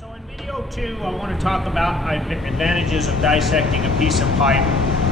So in video 2, I want to talk about advantages of dissecting a piece of pipe.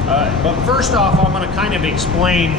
But first off, I'm going to kind of explain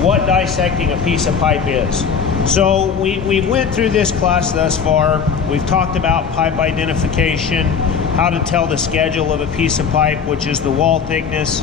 what dissecting a piece of pipe is. So we went through this class thus far. We've talked about pipe identification, how to tell the schedule of a piece of pipe, which is the wall thickness.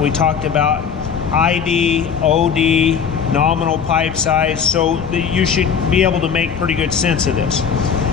We talked about ID, OD, nominal pipe size, so you should be able to make pretty good sense of this.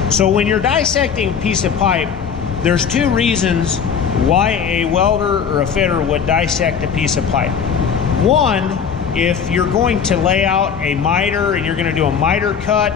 So when you're dissecting a piece of pipe, there's two reasons why a welder or a fitter would dissect a piece of pipe. One, if you're going to lay out a miter and you're going to do a miter cut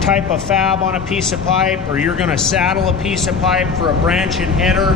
type of fab on a piece of pipe, or you're going to saddle a piece of pipe for a branch and header,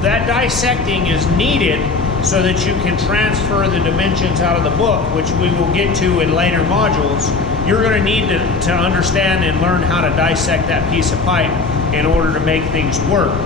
that dissecting is needed so that you can transfer the dimensions out of the book, which we will get to in later modules. You're going to need to understand and learn how to dissect that piece of pipe in order to make things work.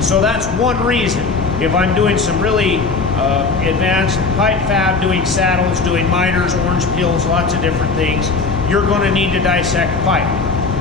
So that's one reason. If I'm doing some really advanced pipe fab, doing saddles, doing miters, orange peels, lots of different things, you're going to need to dissect pipe.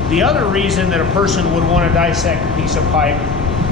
The other reason that a person would want to dissect a piece of pipe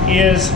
is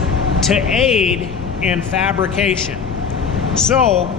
to aid in fabrication. So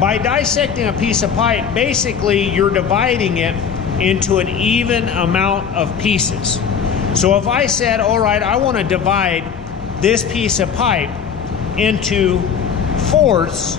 by dissecting a piece of pipe, basically you're dividing it into an even amount of pieces. So if I said, all right, I want to divide this piece of pipe into fourths,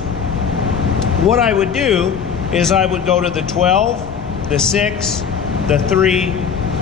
what I would do is I would go to the 12, the 6, the 3,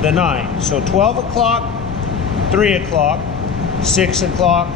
the 9. So 12 o'clock, 3 o'clock, 6 o'clock,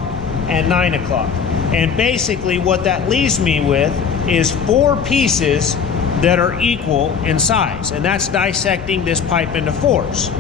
and 9 o'clock. And basically what that leaves me with is 4 pieces that are equal in size. And that's dissecting this pipe into fourths.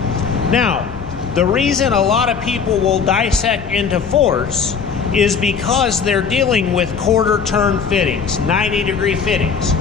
Now, the reason a lot of people will dissect into fourths is because they're dealing with quarter turn fittings, 90-degree fittings.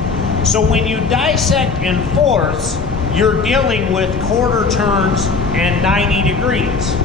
So when you dissect in fourths, you're dealing with quarter turns and 90 degrees.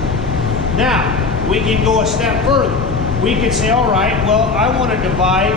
Now, we can go a step further. We could say, all right, well, I want to divide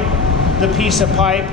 the piece of pipe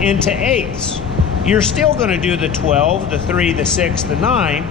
into eighths. You're still going to do the 12, the 3, the 6, the 9,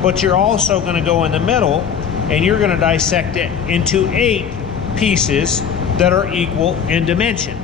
but you're also going to go in the middle and you're going to dissect it into 8 pieces that are equal in dimension.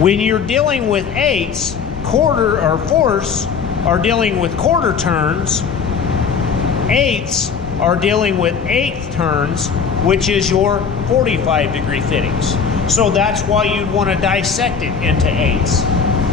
When you're dealing with eighths, quarter or fourths are dealing with quarter turns, eighths are dealing with eighth turns, which is your 45-degree fittings. So that's why you'd want to dissect it into eighths.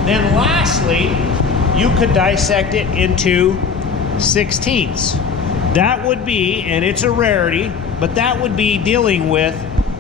Then lastly, you could dissect it into sixteenths. That would be, and it's a rarity, but that would be dealing with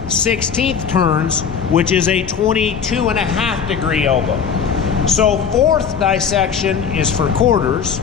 16th turns, which is a 22.5-degree elbow. So fourth dissection is for quarters,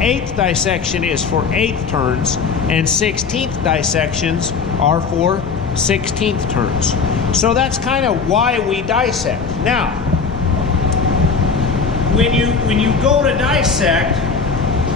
eighth dissection is for eighth turns, and 16th dissections are for 16th turns. So that's kind of why we dissect. Now, when you go to dissect,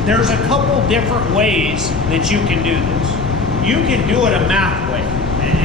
there's a couple different ways that you can do this. You can do it a math way.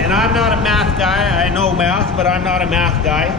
And I'm not a math guy. I know math, but I'm not a math guy.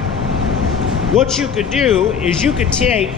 What you could do is you could take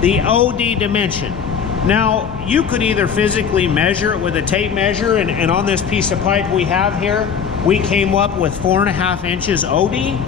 the OD dimension. Now, you could either physically measure it with a tape measure, and on this piece of pipe we have here, we came up with 4.5 inches OD,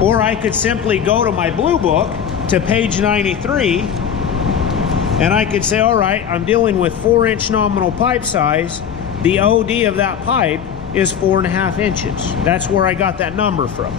or I could simply go to my blue book to page 93, and I could say, all right, I'm dealing with 4-inch nominal pipe size. The OD of that pipe is 4.5 inches. That's where I got that number from.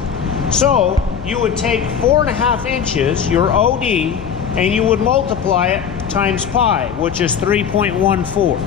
So you would take 4.5 inches, your OD, and you would multiply it times pi, which is 3.14.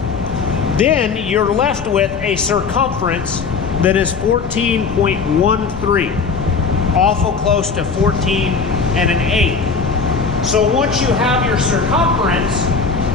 Then you're left with a circumference that is 14.13, awful close to 14 1/8. So once you have your circumference,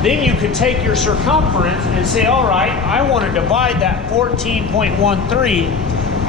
then you could take your circumference and say, all right, I want to divide that 14.13.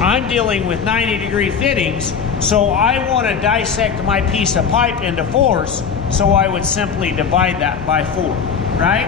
I'm dealing with 90-degree fittings, so I want to dissect my piece of pipe into fourths, so I would simply divide that by 4, right?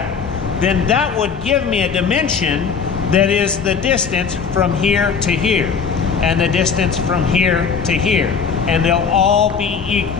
Then that would give me a dimension that is the distance from here to here, and the distance from here to here, and they'll all be equal,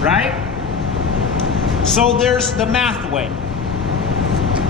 right? So there's the math way.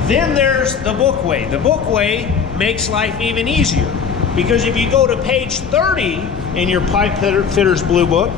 Then there's the book way. The book way makes life even easier. Because if you go to page 30 in your Pipe Fitter's Blue Book,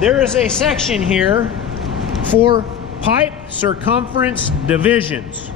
there is a section here for pipe circumference divisions.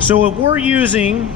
So if we're using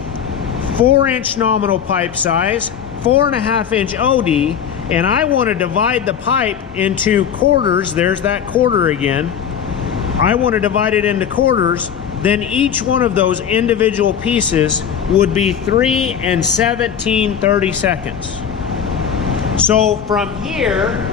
4-inch nominal pipe size, 4.5-inch OD, and I want to divide the pipe into quarters, there's that quarter again, I want to divide it into quarters, then each one of those individual pieces would be 3 and 17/32. So from here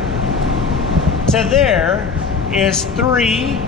to there is 3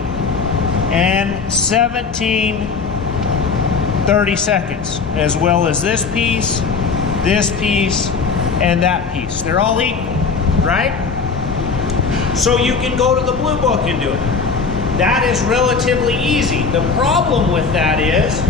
and 17/32, as well as this piece, and that piece. They're all equal, right? So you can go to the Blue Book and do it. That is relatively easy. The problem with that is,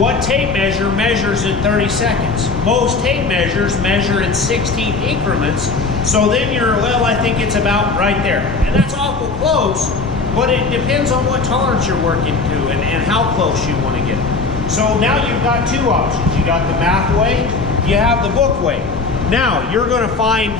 what tape measure measures in 30 seconds? Most tape measures measure in 16 increments. So then you're, well, I think it's about right there. And that's awful close, but it depends on what tolerance you're working to and how close you want to get it. So now you've got two options. You got the math way, you have the book way. Now you're going to find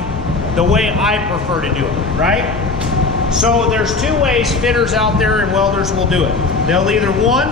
the way I prefer to do it, right? So there's two ways fitters out there and welders will do it. They'll either, one,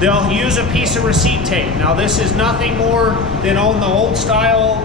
they'll use a piece of receipt tape. Now this is nothing more than on the old style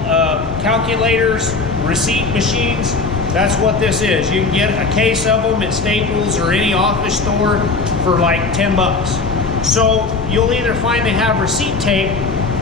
calculators, receipt machines. That's what this is. You can get a case of them at Staples or any office store for like 10 bucks. So you'll either find they have receipt tape,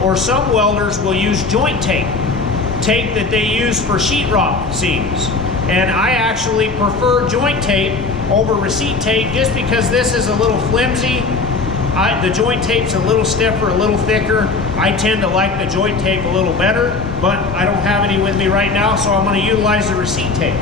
or some welders will use joint tape. Tape that they use for sheetrock seams. And I actually prefer joint tape over receipt tape just because this is a little flimsy. The joint tape's a little stiffer, a little thicker. I tend to like the joint tape a little better, but I don't have any with me right now, so I'm going to utilize the receipt tape.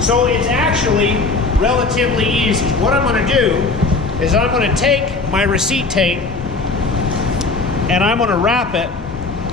So it's actually relatively easy. What I'm going to do is I'm going to take my receipt tape and I'm going to wrap it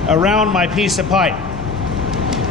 around my piece of pipe.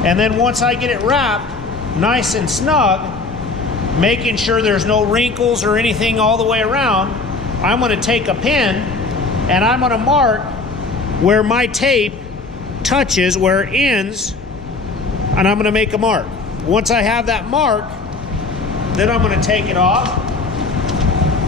And then once I get it wrapped nice and snug, making sure there's no wrinkles or anything all the way around, I'm going to take a pin and I'm going to mark where my tape touches, where it ends, and I'm going to make a mark. Once I have that mark, then I'm going to take it off.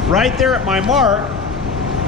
Right there at my mark,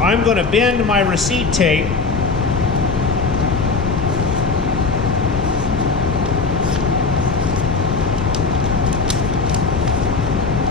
I'm going to bend my receipt tape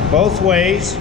both ways.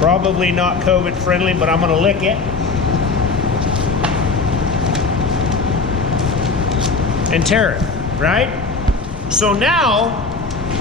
Probably not COVID friendly, but I'm going to lick it. And tear it, right? So now,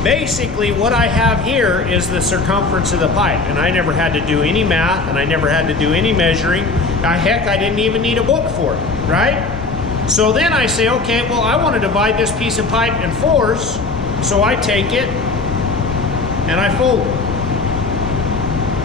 basically what I have here is the circumference of the pipe. And I never had to do any math, and I never had to do any measuring. Heck, I didn't even need a book for it, right? So then I say, okay, well, I want to divide this piece of pipe in fours. So I take it and I fold it.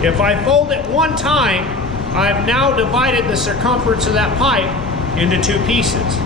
If I fold it one time, I've now divided the circumference of that pipe into two pieces.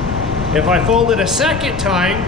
If I fold it a second time,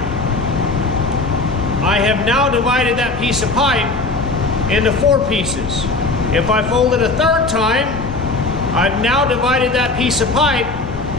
I have now divided that piece of pipe into 4 pieces. If I fold it a third time, I've now divided that piece of pipe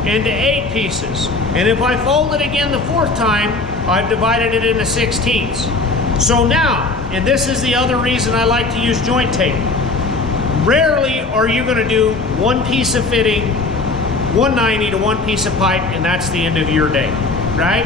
into 8 pieces. And if I fold it again the 4th time, I've divided it into 16ths. So now, and this is the other reason I like to use joint tape, rarely are you going to do one piece of fitting, 190 to one piece of pipe, and that's the end of your day, right?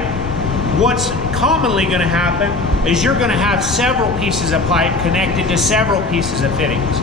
What's commonly going to happen is you're going to have several pieces of pipe connected to several pieces of fittings.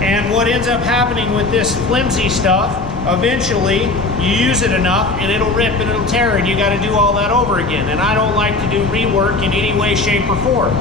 And what ends up happening with this flimsy stuff, eventually you use it enough and it'll rip and it'll tear and you got to do all that over again. And I don't like to do rework in any way, shape, or form.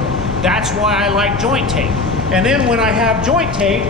That's why I like joint tape. And then when I have joint tape,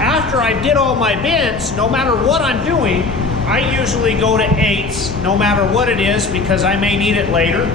after I did all my bends, no matter what I'm doing, I usually go to 8s, no matter what it is, because I may need it later.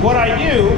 What I do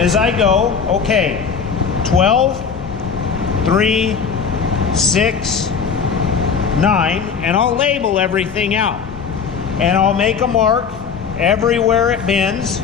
is I go, okay, 12, 3, 6, 9, and I'll label everything out. And I'll make a mark everywhere it bends.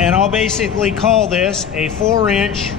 And I'll basically call this a 4-inch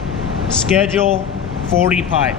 schedule 40 pipe.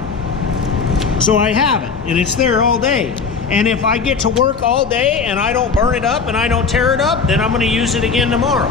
So I have it, and it's there all day. And if I get to work all day and I don't burn it up and I don't tear it up, then I'm going to use it again tomorrow.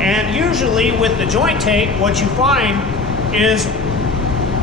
And usually with the joint tape, what you find is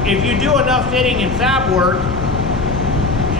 if you do enough fitting and fab work,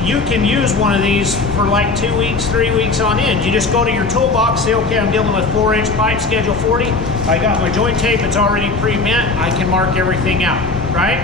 you can use one of these for like 2 weeks, 3 weeks on end. You just go to your toolbox, say, okay, I'm dealing with 4-inch pipe, schedule 40. I got my joint tape, it's already pre-bent. I can mark everything out, right?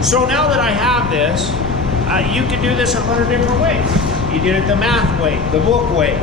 So now that I have this, you can do this 100 different ways. You did it the math way, the book way.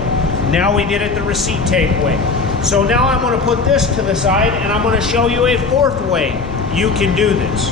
Now we did it the receipt tape way. So now I'm going to put this to the side and I'm going to show you a 4th way you can do this.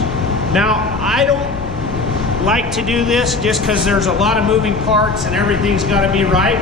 Now, I don't like to do this just because there's a lot of moving parts and everything's got to be right.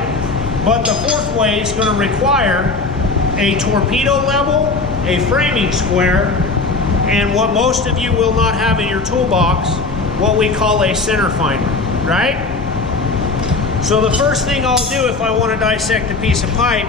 But the 4th way is going to require a torpedo level, a framing square, and what most of you will not have in your toolbox, what we call a center finder, right? So the first thing I'll do if I want to dissect a piece of pipe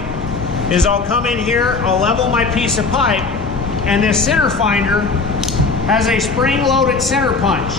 is I'll come in here, I'll level my piece of pipe, and this center finder has a spring-loaded center punch.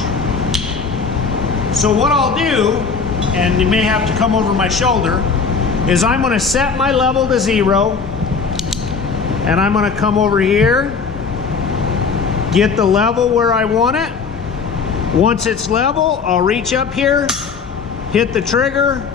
So what I'll do, and you may have to come over my shoulder, is I'm going to set my level to 0, and I'm going to come over here, get the level where I want it. Once it's level, I'll reach up here, hit the trigger,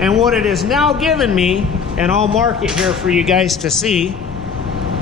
and what it is now giving me, and I'll mark it here for you guys to see,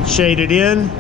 shade it in,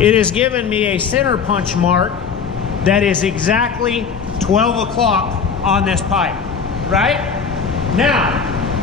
it is giving me a center punch mark that is exactly 12 o'clock on this pipe, right? Now,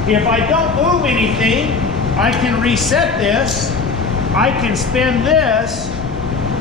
if I don't move anything, I can reset this, I can spin this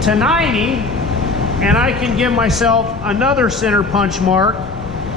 to 90, and I can give myself another center punch mark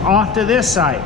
off to this side.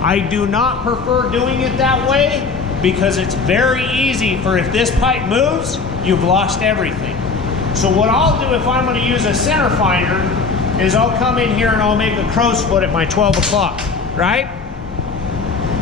I do not prefer doing it that way because it's very easy for if this pipe moves, you've lost everything. So what I'll do if I'm going to use a center finder is I'll come in here and I'll make a crow's foot at my 12 o'clock, right?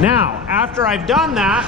Now, after I've done that,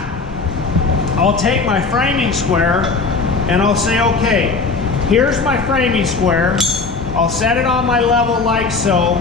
I'll take my framing square and I'll say, okay, here's my framing square. I'll set it on my level like so.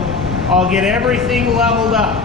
I'll get everything leveled up.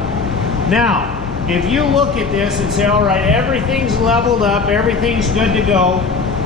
Now, if you look at this and say, all right, everything's leveled up, everything's good to go.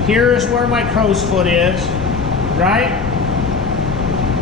Here is where my crow's foot is, right?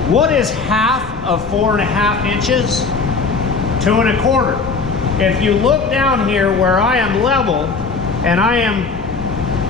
What is half of 4.5 inches? 2 1/4. If you look down here where I am level, and I am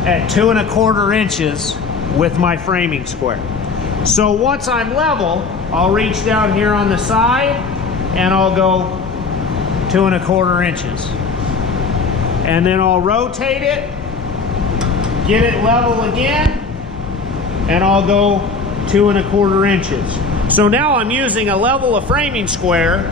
at 2 1/4 inches with my framing square. So once I'm level, I'll reach down here on the side and I'll go 2 1/4 inches. And then I'll rotate it, get it level again, and I'll go 2 1/4 inches. So now I'm using a level of framing square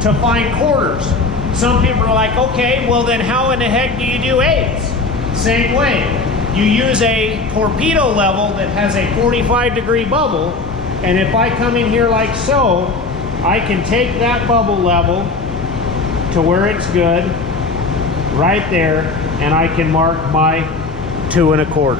to find quarters. Some people are like, okay, well then how in the heck do you do 8ths? Same way. You use a torpedo level that has a 45-degree bubble, and if I come in here like so, I can take that bubble level to where it's good, right there, and I can mark my 2 1/4.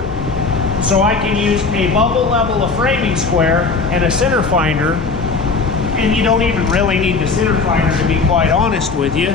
So I can use a bubble level of framing square and a center finder, and you don't even really need the center finder to be quite honest with you,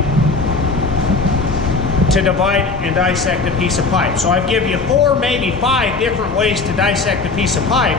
to divide and dissect a piece of pipe. So I've given you 4, maybe 5 different ways to dissect a piece of pipe.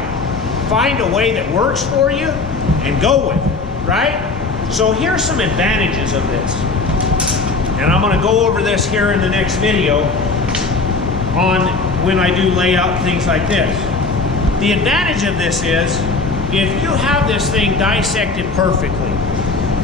Find a way that works for you and go with it, right? So here's some advantages of this. And I'm gonna go over this here in the next video on when I do layout, things like this. The advantage of this is, if you have this thing dissected perfectly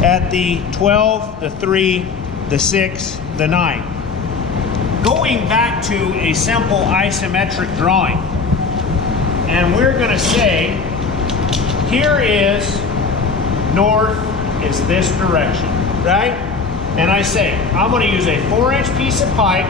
at the 12, the 3, the 6, the 9, going back to a simple isometric drawing, and we're going to say here is north is this direction, right? And I say I'm going to use a 4-inch piece of pipe,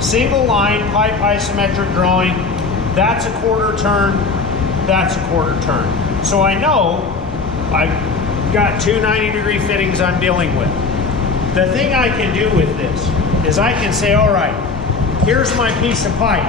single line pipe isometric drawing. That's a 1/4 turn, that's a 1/4 turn. So I know I've got 2 90-degree fittings I'm dealing with. The thing I can do with this is I can say, all right, here's my piece of pipe.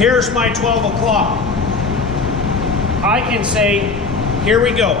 Here's my 12 o'clock. I can say, here we go.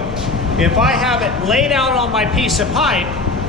If I have it laid out on my piece of pipe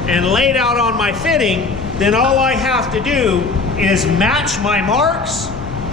and laid out on my fitting, then all I have to do is match my marks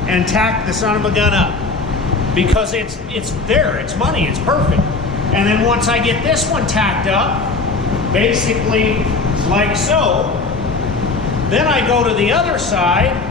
and tack the son of a gun up. Because it's there, it's money, it's perfect. And then once I get this one tacked up, basically like so, then I go to the other side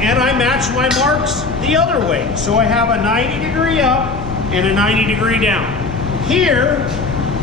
and I match my marks the other way. So I have a 90 degree up and a 90 degree down. Here,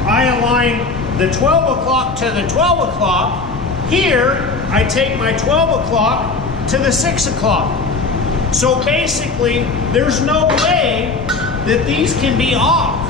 I align the 12 o'clock to the 12 o'clock. Here, I take my 12 o'clock to the 6 o'clock. So basically, there's no way that these can be off.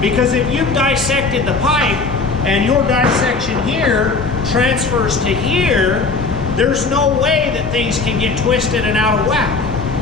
Because if you've dissected the pipe and your dissection here transfers to here, there's no way that things can get twisted and out of whack.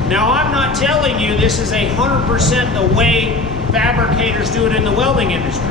Now, I'm not telling you this is 100% the way fabricators do it in the welding industry.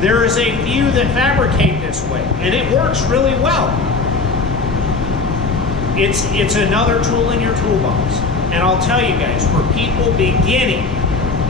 There is a few that fabricate this way, and it works really well. It's another tool in your toolbox. And I'll tell you guys, for people beginning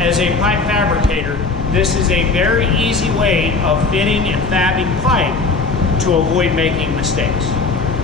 as a pipe fabricator, this is a very easy way of fitting and fabbing pipe to avoid making mistakes.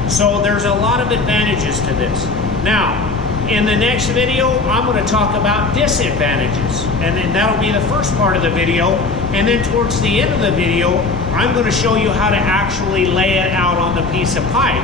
So there's a lot of advantages to this. Now, in the next video, I'm going to talk about disadvantages. And then that'll be the first part of the video. And then towards the end of the video, I'm going to show you how to actually lay it out on the piece of pipe.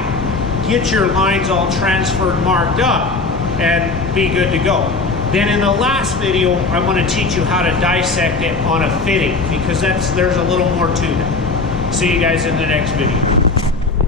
Get your lines all transferred, marked up, and be good to go. Then in the last video, I'm going to teach you how to dissect it on a fitting, because there's a little more to that. See you guys in the next video.